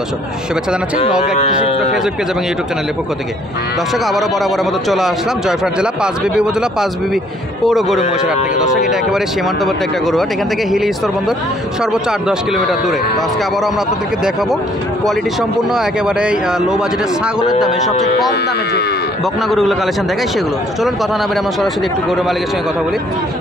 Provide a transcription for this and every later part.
দর্শক শুভেচ্ছা জানাচ্ছি নওগাঁ কৃষি ফেসবুক পেজ এবং ইউটিউব চ্যানেলের পক্ষ থেকে। দর্শক আবারও বরাবরের মতো চলে আসলাম জয়পুরহাট জেলা পাঁচবিবি উপজেলা পাঁচবিবি পৌর গরু মহিষের হাট থেকে। দর্শক এটা একেবারে সীমান্তবর্তী একটা গরু হাট, এখান থেকে হিলি স্থলবন্দর সর্বোচ্চ 8-10 কিলোমিটার দূরে। তো আজকে আবারও আমরা আপনাদেরকে দেখাবো কোয়ালিটি সম্পূর্ণ একেবারে লো বাজেটের ছাগলের দামে সবচেয়ে কম দামে যে বকনা গরুগুলো কালেকশন দেখায় সেগুলো। চলুন কথা না বেরিয়ে আমরা সরাসরি একটু গরু মালিকের সঙ্গে কথা বলি।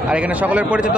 আর এখানে সকলের পরিচিত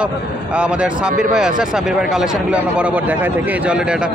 আমাদের সাব্বির ভাই আছে, সাব্বির ভাইয়ের কালেকশনগুলো আমরা বরাবর দেখাই থেকে এই যে অলরেডি একটা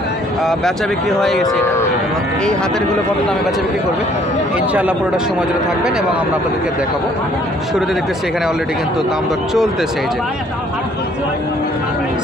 বেচা বিক্রি হয়ে গেছে এটা, এবং এই হাতেরগুলো কত দামে বেচা বিক্রি করবে ইনশাআল্লাহ পুরোটা সময় জুড়ে থাকবেন এবং আমরা আপনাদেরকে দেখাবো। শুরুতে দেখতেছি এখানে অলরেডি কিন্তু দাম দর চলতেছে। এই যে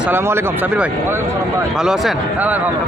সালামু আলাইকুম সাব্বির ভাই, ভালো আছেন?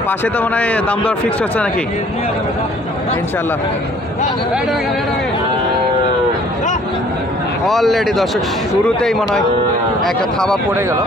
পাশে তো মনে হয় দাম দর ফিক্স হচ্ছে নাকি ইনশাআল্লাহ? অলরেডি দর্শক শুরুতেই মনে হয় একটা থাবা পড়ে গেল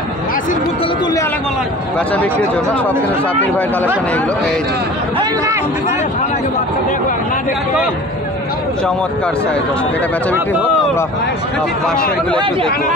বেচা বিক্রির জন্য। সব কিন্তু সাব্বির ভাইয়ের কালেকশন এগুলো। এই যে চমৎকার সাইজ দর্শক, এটা বেচা বিক্রি হোক, আমরা পাশেরগুলো একটু দেখবো।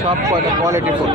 সব কয়টা কোয়ালিটি ফুল।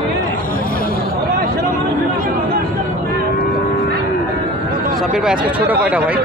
সাব্বির ভাই আজকে ছোট কয়টা ভাই?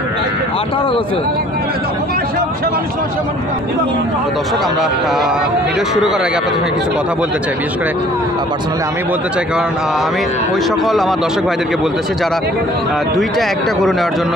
18 বছর। দর্শক আমরা ভিডিও শুরু করার আগে আপনাদের সঙ্গে কিছু কথা বলতে চাই, বিশেষ করে পার্সোনালি আমি বলতে চাই, কারণ আমি ওই সকল আমার দর্শক ভাইদেরকে বলতেছি যারা দুইটা একটা গরু নেওয়ার জন্য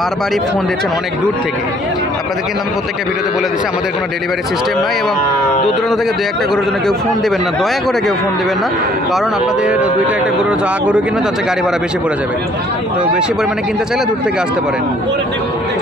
বারবারই ফোন দিচ্ছেন অনেক দূর থেকে। আপনাদেরকে আমি প্রত্যেকটা ভিডিওতে বলে দিচ্ছি আমাদের কোনো ডেলিভারি সিস্টেম নাই, এবং দূর দূরান্ত থেকে দুই একটা গরুর জন্য কেউ ফোন দেবেন না, দয়া করে কেউ ফোন দেবেন না, কারণ আপনাদের দুইটা একটা গরুর যা গরু কিনবেন তার চেয়ে গাড়ি ভাড়া বেশি পড়ে যাবে। তো বেশি পরিমাণে কিনতে চাইলে দূর থেকে আসতে পারেন।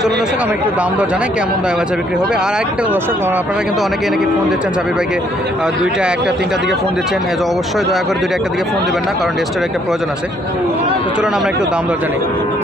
চলুন দর্শক আমরা একটু দাম দর জানাই কেমন দামে বেচা বিক্রি হবে। আর একটা দর্শক আপনারা কিন্তু অনেকেই নাকি ফোন দিচ্ছেন সাব্বির ভাইকে দুইটা একটা তিনটার দিকে ফোন দিচ্ছেন, অবশ্যই দয়া করে দুইটা একটা দিকে ফোন দেবেন না, কারণ রেস্টের একটা প্রয়োজন আছে। তো চলুন আমরা একটু দাম দর জানি।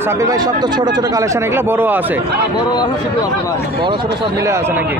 সাব্বির ভাই সব তো ছোটো ছোটো কালেকশন, এগুলো বড় আছে? বড় আছে, ছোট আছে ভাই। বড় ছোটো সব মিলে আছে নাকি?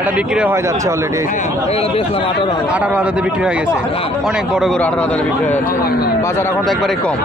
এটা বিক্রি হয়ে যাচ্ছে অলরেডি? এটা বেচলাম 18,000 দিয়ে বিক্রি হয়ে গেছে। অনেক বড় গরু 18,000 বিক্রি হয়ে যাচ্ছে, বাজার এখন তো একবারে কম।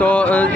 তো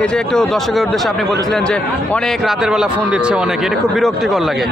এই যে একটু দর্শকের উদ্দেশ্যে আপনি বলতেছিলেন যে অনেক রাতের বেলা ফোন দিচ্ছে অনেকে, এটা খুব বিরক্তিকর লাগে।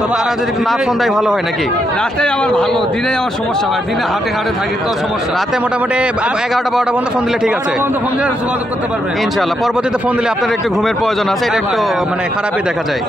তো তারা যদি না ফোন দেয় ভালো হয় নাকি? রাতে আমার ভালো, দিনে আমার সমস্যা হয়, দিনে হাটে হাটে থাকি তো সমস্যা। রাতে মোটামুটি 11টা-12টা পর্যন্ত ফোন দিলে ঠিক আছে, ফোন দিয়ে যোগাযোগ করতে পারবে ইনশাআল্লাহ। পরবর্তীতে ফোন দিলে আপনার একটু ঘুমের প্রয়োজন আছে, এটা একটু মানে খারাপই দেখা যায়।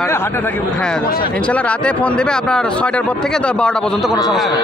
আর হাটে থাকি হ্যাঁ ইনশাআল্লাহ রাতে ফোন দেবে আপনার 6টার পর থেকে 12টা পর্যন্ত, কোনো সমস্যা নেই।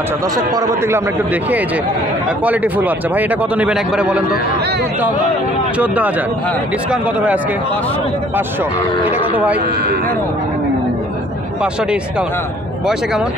আচ্ছা দর্শক পরবর্তীগুলো আমরা একটু দেখি। এই যে কোয়ালিটি ফুল বাচ্চা ভাই, এটা কত নেবেন একবারে বলেন তো? 14,000। ডিসকাউন্ট কত ভাই আজকে? 500। এটা কত ভাই? 500 ডিসকাউন্ট। বয়সে কেমন?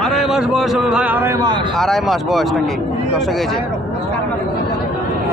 2.5 মাস বয়স হবে ভাই। 2.5 মাস বয়স নাকি দর্শক? এই যে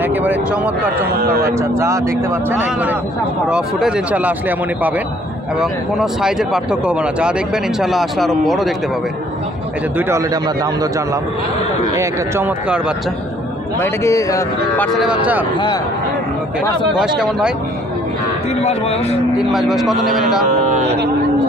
একেবারে চমৎকার চমৎকার বাচ্চা, যা দেখতে পাচ্ছেন একবারে র ফুটেজ। ইনশাল্লাহ আসলে এমনই পাবেন এবং কোনো সাইজের পার্থক্য হবে না, যা দেখবেন ইনশাল্লাহ আসলে আরও বড় দেখতে পাবেন। এই যে দুইটা অলরেডি আমরা দাম দর জানলাম। এই একটা চমৎকার বাচ্চা ভাই, এটা কি পার্সেলের বাচ্চা? হ্যাঁ। ওকে, বয়স কেমন ভাই? 3 মাস বয়স। 3 মাস বয়স। কত নেবেন এটা?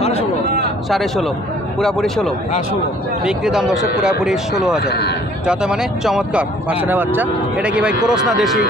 16.5। 16.5। পুরাপুরি 16? হ্যাঁ 16। বিক্রি দাম দর্শক পুরাপুরি 16,000, যাতে মানে চমৎকার পার্সেলের বাচ্চা। এটা কি ভাই ক্রস না দেশি?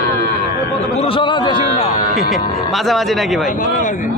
পুরুষ না দেশি না, মাঝামাঝি নাকি ভাই?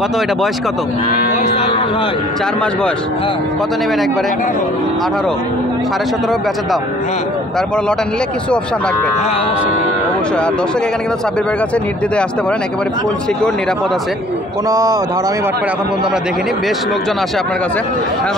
কত এটা বয়স কত? 4 মাস বয়স। কত নেবেন একবারে? 18। 17.5 বেচার দাম। তারপরে লটা নিলে কিছু অপশান রাখবেন অবশ্যই। আর দর্শক এখানে কিন্তু সাব্বির ভাইয়ের কাছে নির্দ্বিধায় আসতে পারেন, একেবারে ফুল সিকিউর নিরাপদ আছে, কোনো ধারামি বাটপাড়ি এখন পর্যন্ত আমরা দেখিনি। বেশ লোকজন আসে আপনার কাছে,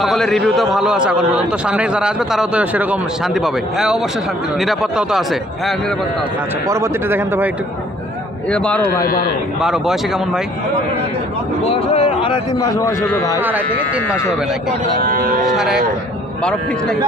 সকলের রিভিউ তো ভালো আছে এখন পর্যন্ত। সামনে যারা আসবে তারাও তো সেরকম শান্তি পাবে? হ্যাঁ অবশ্যই শান্তি পাবে, নিরাপত্তাও তো আছে। হ্যাঁ নিরাপত্তা। আচ্ছা পরবর্তীটা দেখেন তো ভাই একটু। এটা 12 ভাই। 12। বয়সে কেমন ভাই? বয়সে 2.5-3 মাস বয়স হবে ভাই। 2.5 থেকে 3 মাস হবে নাকি? 12.5 ফিক্স নাকি?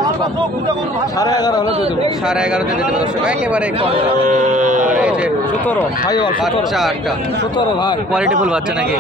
11.5 হলে দিয়ে দেবো। 11.5 দিয়ে দিতে দর্শক, একেবারে কম। আর এই যে 17 ভাই, বাচ্চা একটা 17 ভাই। কোয়ালিটি ফুল বাচ্চা নাকি?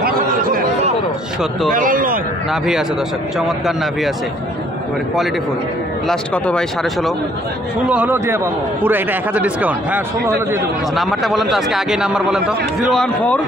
17। নাভি আছে দর্শক, চমৎকার নাভি আছে, এবারে কোয়ালিটি ফুল। লাস্ট কত ভাই? 16.5। 16 হলেও দিয়ে পাবো পুরো এটা 1000 ডিসকাউন্ট? হ্যাঁ 16 হলে দিয়ে দেবো। নাম্বারটা বলেন তো আজকে, আগে নাম্বার বলেন তো। 014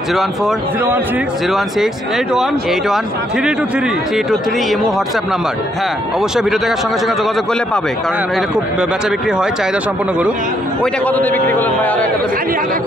016 81 323 323 ইমো হোয়াটসঅ্যাপ নাম্বার। হ্যাঁ অবশ্যই ভিডিও দেখার সঙ্গে সঙ্গে যোগাযোগ করলে পাবে, কারণ এটা খুব বেচা বিক্রি হয়, চাহিদা সম্পন্ন গরু। ওইটা কত দিয়ে বিক্রি করলেন ভাই? আরো একটা তো বিক্রি করলেন।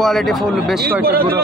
কোয়ালিটি ফুল বেশ কয়েকটা গরু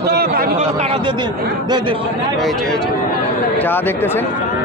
এই যে যা দেখতেছেন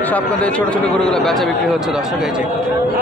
সব কিন্তু এই ছোটো ছোটো গরুগুলো বেচা বিক্রি হচ্ছে দর্শক এই যে।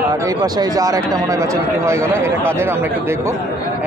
আর এই পাশে এই যে আর একটা মনে হয় বেচা বিক্রি হয়ে গেল, এটা কাদের আমরা একটু দেখবো।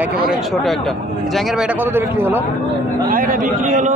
একেবারে ছোট একটা জাঙ্গের ভাই, এটা কত দিয়ে বিক্রি হলো? এটা বিক্রি হলো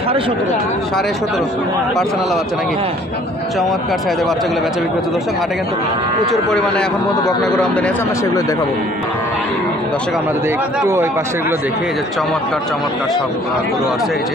17.5। 17.5 পার্সোনাল বাচ্চা নাকি? চমৎকার সাইজের বাচ্চাগুলো বেচা বিক্রি হচ্ছে দর্শক। হাটে কিন্তু প্রচুর পরিমাণে এখন পর্যন্ত বকনা গরু আমদানি আছে, আমরা সেগুলো দেখাবো দর্শক। আমরা যদি একটু ওই পাশেরগুলো দেখি, এই যে চমৎকার চমৎকার সব গরু আছে, এই যে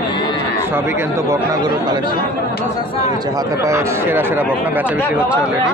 সবই কিন্তু বকনা গরুর কালেকশন। এই যে হাতে পায়ে সেরা সেরা বকনা বেচা বিক্রি হচ্ছে অলরেডি।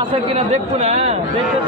আছে কিনা দেখবো না, দেখতে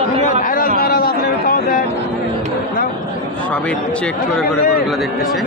সবই চেক করে করে গরুগুলো দেখতেছে।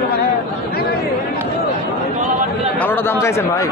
কালোটা দাম চাইছেন ভাই?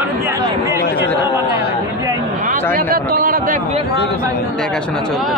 চাই না, দেখাশোনা চলতেছে।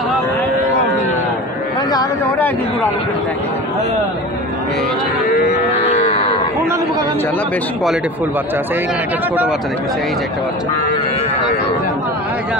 ইনশাল্লাহ বেশ কোয়ালিটি ফুল বাচ্চা আছে। এইখানে একটা ছোট বাচ্চা দেখতেছে, এই যে একটা বাচ্চা।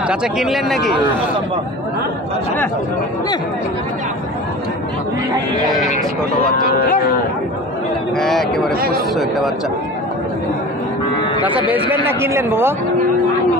চাচা কিনলেন নাকি? ছোট বাচ্চা একেবারে পুষ্য একটা বাচ্চা। চাচা বেচবেন না কিনলেন বাবা?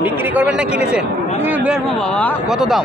বিক্রি করবেন না কিনেছেন? কত দাম?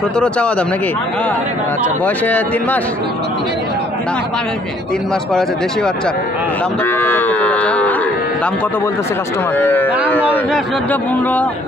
17 চাওয়া দাম নাকি? আচ্ছা, বয়সে 3 মাস? 3 মাস পর আছে, দেশি বাচ্চা। দাম কত বলতেছে কাস্টমার?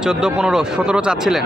14-15। 17 চাচ্ছিলেন?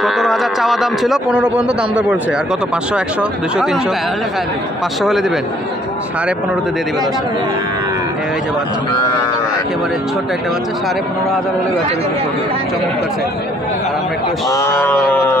17,000 চাওয়া দাম ছিল, 15 পর্যন্ত দাম দর বলছে। আর কত? 500, 100, 200, 300? 500 হলে দিবেন? 15.5 দিয়ে দিবে দর্শক। এই যে বাচ্চা একেবারে ছোট একটা বাচ্চা, 15,500 হলে বাচ্চা বিক্রি করবে। চমৎকার সাইজ। আর আমরা একটু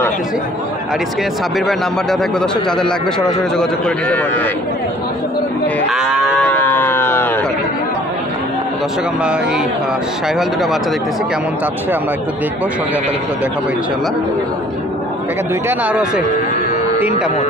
দেখতেছি। আর স্ক্রিনে সাব্বির ভাইয়ের নাম্বার দেওয়া থাকবে দর্শক, যাদের লাগবে সরাসরি যোগাযোগ করে নিতে পারবে দর্শক। আমরা এই শাহিওয়াল দুটো বাচ্চা দেখতেছি, কেমন চাচ্ছে আমরা একটু দেখবো, সঙ্গে আপনাদের একটু দেখাবো ইনশাল্লাহ। এখানে 2টা না আরও আছে? 3টা মোট।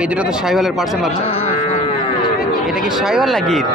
এই দুটো তো শাহিওয়ালের পার্সেন্ট বাচ্চা। এটা কি শাহিওয়াল না গির?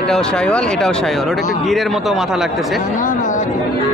এটাও শাহিওয়াল, এটাও শাহিওয়াল। ওটা একটু গিরের মতো মাথা লাগতেছে।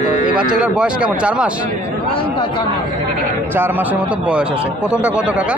তো এই বাচ্চাগুলোর বয়স কেমন? 4 মাস? 4 মাসের মতো বয়স আছে। প্রথমটা কত কাকা?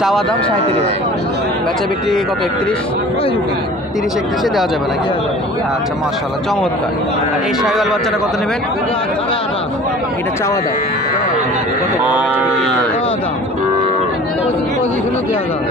চাওয়া দাম 37। বেচা বিক্রি কত? 31, 30-31 দেওয়া যাবে নাকি? আচ্ছা, মাশাআল্লাহ, চমৎকার। আর এই শাহিওয়াল বাচ্চাটা কত নেবেন? এটা চাওয়া দাম কত?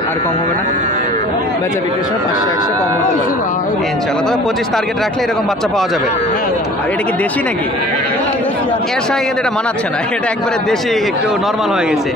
আর কম হবে না? বেচা বিক্রির সময় 500-100 কম হতে পারে ইনশাআল্লাহ। তবে 25 টার্গেট রাখলে এরকম বাচ্চা পাওয়া যাবে। আর এটা কি দেশি নাকি? এর সঙ্গে কিন্তু এটা মানাচ্ছে না, এটা একবারে দেশি, একটু নর্মাল হয়ে গেছে।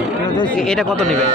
এটা কত নেবে?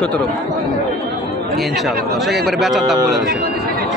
17 ইনশাআল্লাহ। দর্শক একবারে বেচার দাম বলে দিচ্ছে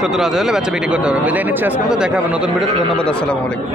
17,000 হলে বেচা বিক্রি করতে পারবে। বিদায় নিচ্ছে আজকে মতো, দেখা হবে নতুন ভিডিওতে। ধন্যবাদ, আসসালামু আলাইকুম।